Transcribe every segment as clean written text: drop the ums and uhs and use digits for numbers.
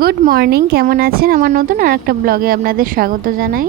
Good morning, কেমন আছেন? আমার নতুন আর একটা ব্লগে আপনাদের স্বাগত জানাই।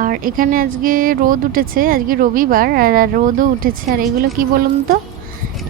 আর এখানে আজকে রোদ উঠেছে, আজকে রবিবার আর রোদও উঠেছে। আর এগুলো কি বলুন তো,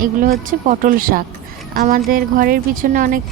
এগুলো হচ্ছে পটল শাক। আমাদের ঘরের পিছনে অনেক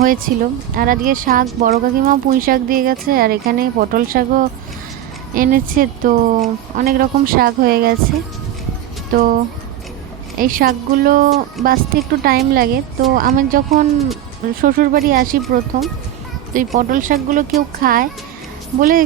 হয়েছিল। আর আজকে শাক বড় কাকিমাও পুঁই শাক দিয়ে গেছে, আর এখানে পটল শাকও এনেছে। তো অনেক রকম শাক হয়ে গেছে। তো এই শাকগুলো বাছতে একটু টাইম লাগে। তো আমি যখন শ্বশুরবাড়ি আসি প্রথম, তো এই পটল শাকগুলো কেউ খায় বলে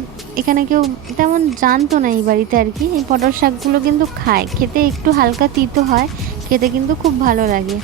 এখানে কেউ তেমন জানতো না এই বাড়িতে আর কি। এই পটল শাকগুলো কিন্তু খায়, খেতে একটু হালকা তিতো হয়, খেতে কিন্তু খুব ভালো লাগে।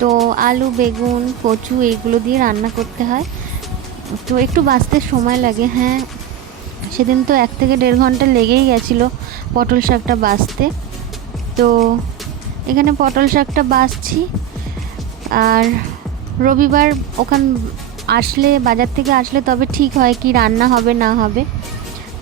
তো আলু, বেগুন, কচু এইগুলো দিয়ে রান্না করতে হয়। তো একটু বাছতে সময় লাগে। হ্যাঁ, সেদিন তো 1 থেকে 1.5 ঘন্টা লেগেই গেছিলো পটল শাকটা বাছতে। তো এখানে পটল শাকটা বাছছি। আর রবিবার ওখান আসলে, বাজার থেকে আসলে তবে ঠিক হয় কি রান্না হবে না হবে।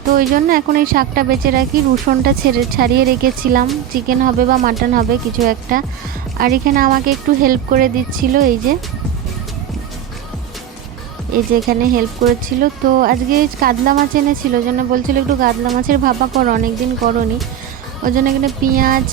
তো ওই জন্য এখন এই শাকটা বেঁচে রাখি। রসুনটা ছাড়িয়ে রেখেছিলাম, চিকেন হবে বা মাটন হবে কিছু একটা। আর এখানে আমাকে একটু হেল্প করে দিচ্ছিল এই যে এখানে হেল্প করেছিল। তো আজকে কাতলা মাছ এনেছিল, ওই জন্য বলছিল একটু কাতলা মাছের ভাপা করো, অনেকদিন করোনি। ওই জন্য এখানে পেঁয়াজ,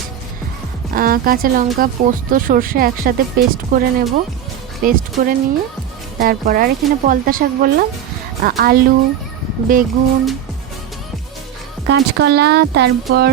কাঁচা লঙ্কা, পোস্ত, সর্ষে একসাথে পেস্ট করে নেব। পেস্ট করে নিয়ে তারপর আর এখানে পলতা শাক বললাম, আলু, বেগুন, কাঁচকলা, তারপর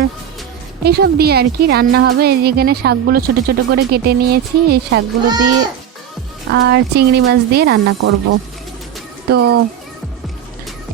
এইসব দিয়ে আর কি রান্না হবে। যেখানে শাকগুলো ছোট ছোট করে কেটে নিয়েছি, এই শাকগুলো দিয়ে আর চিংড়ি মাছ দিয়ে রান্না করব। তো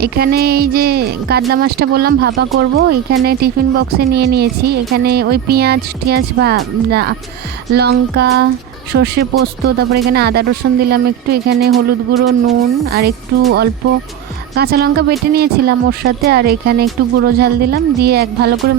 এখানে এই যে কাতলা মাছটা বললাম ভাপা করব, এখানে টিফিন বক্সে নিয়ে নিয়েছি। এখানে ওই পেঁয়াজ বা লঙ্কা, সর্ষে, পোস্ত, তারপর এখানে আদা রসুন দিলাম একটু, এখানে হলুদ গুঁড়ো, নুন আর একটু অল্প কাঁচা লঙ্কা বেটে নিয়েছিলাম ওর সাথে। আর এখানে একটু গুঁড়ো ঝাল দিলাম, দিয়ে ভালো করে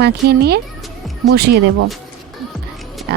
মাখিয়ে নিয়ে বসিয়ে দেব।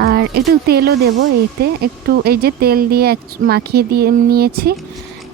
আর একটু তেলও দেব এতে, একটু এই যে তেল দিয়ে মাখিয়ে নিয়েছি।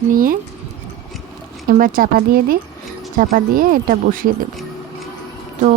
নিয়ে এবার চাপা দিয়ে এটা বসিয়ে দেব। তো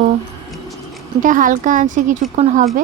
এটা হালকা আছে, কিছুক্ষণ হবে।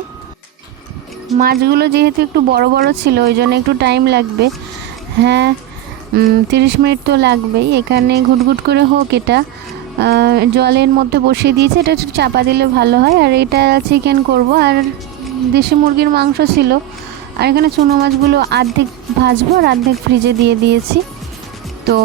মাছগুলো যেহেতু একটু বড় বড় ছিল, ওই জন্য একটু টাইম লাগবে। হ্যাঁ, 30 মিনিট তো লাগবেই। এখানে ঘুটঘুট করে হোক, এটা জলের মধ্যে বসিয়ে দিয়েছে। এটা একটু চাপা দিলে ভালো হয়। আর এটা চিকেন করব, আর দেশি মুরগির মাংস ছিল। আর এখানে চুনো মাছগুলো অর্ধেক ভাজবো আর অর্ধেক ফ্রিজে দিয়ে দিয়েছি। তো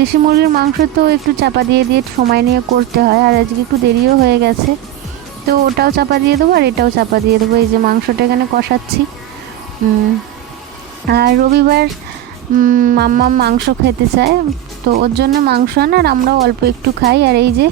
দেশি মুরগির মাংস তো একটু চাপা দিয়ে সময় নিয়ে করতে হয়, আর আজকে একটু দেরিও হয়ে গেছে। তো ওটাও চাপা দিয়ে দেবো আর এটাও চাপা দিয়ে দেবো। এই যে মাংসটা এখানে কষাচ্ছি। আর রবিবার মাম্মা মাংস খেতে চায়, তো ওর জন্য মাংস আনে, আর আমরাও অল্প একটু খাই। আর এই যে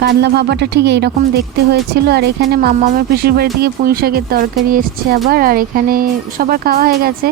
কাতলা ভাপাটা ঠিক এইরকম দেখতে হয়েছিল। আর এখানে মাম্মামের পিসির বাড়ি থেকে পুঁই শাকের তরকারি এসছে আবার। আর এখানে সবার খাওয়া হয়ে গেছে।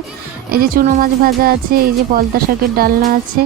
এই যে চুনো মাছ ভাজা আছে, এই যে পলতা শাকের ডালনা আছে,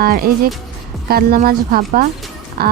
আর এই যে কাতলা মাছ ভাপা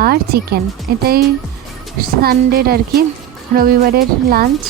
আর চিকেন। এটাই সানডের আর কি, রবিবারের লাঞ্চ।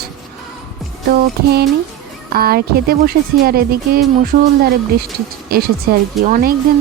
তো খেয়ে নিই। আর খেতে বসেছি। আর এদিকে মুষলধারে বৃষ্টি এসেছে আর কি। অনেকক্ষণ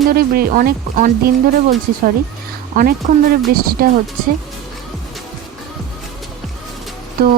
ধরে বৃষ্টিটা হচ্ছে। তো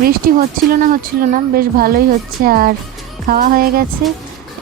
বৃষ্টি হচ্ছিল না, বেশ ভালোই হচ্ছে। আর খাওয়া হয়ে গেছে।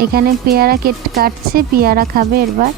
এখানে পেয়ারা কাটছে, পেয়ারা খাবে এবার।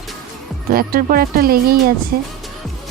তো একটার পর একটা লেগেই আছে।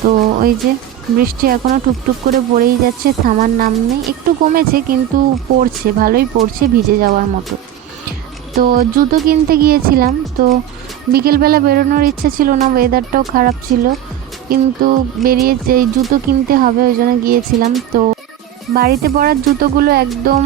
তো ওই যে বৃষ্টি এখনও টুপটুপ করে পড়েই যাচ্ছে, থামার নাম নেই। একটু কমেছে কিন্তু পড়ছে, ভালোই পড়ছে, ভিজে যাওয়ার মতো। তো জুতো কিনতে গিয়েছিলাম। তো বিকেলবেলা বেরোনোর ইচ্ছা ছিল না, ওয়েদারটাও খারাপ ছিল, কিন্তু বেরিয়েছে এই জুতো কিনতে হবে, ওই জন্য গিয়েছিলাম। তো বাড়িতে পরার জুতোগুলো একদম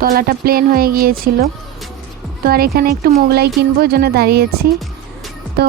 তলাটা প্লেন হয়ে গিয়েছিল। তো আর এখানে একটু মোগলাই কিনবো, ওই জন্য দাঁড়িয়েছি। তো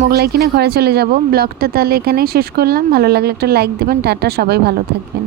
মোগলাই কিনে ঘরে চলে যাব। ব্লগটা তাহলে এখানেই শেষ করলাম। ভালো লাগলে একটা লাইক দেবেন। টাটা, সবাই ভালো থাকবেন।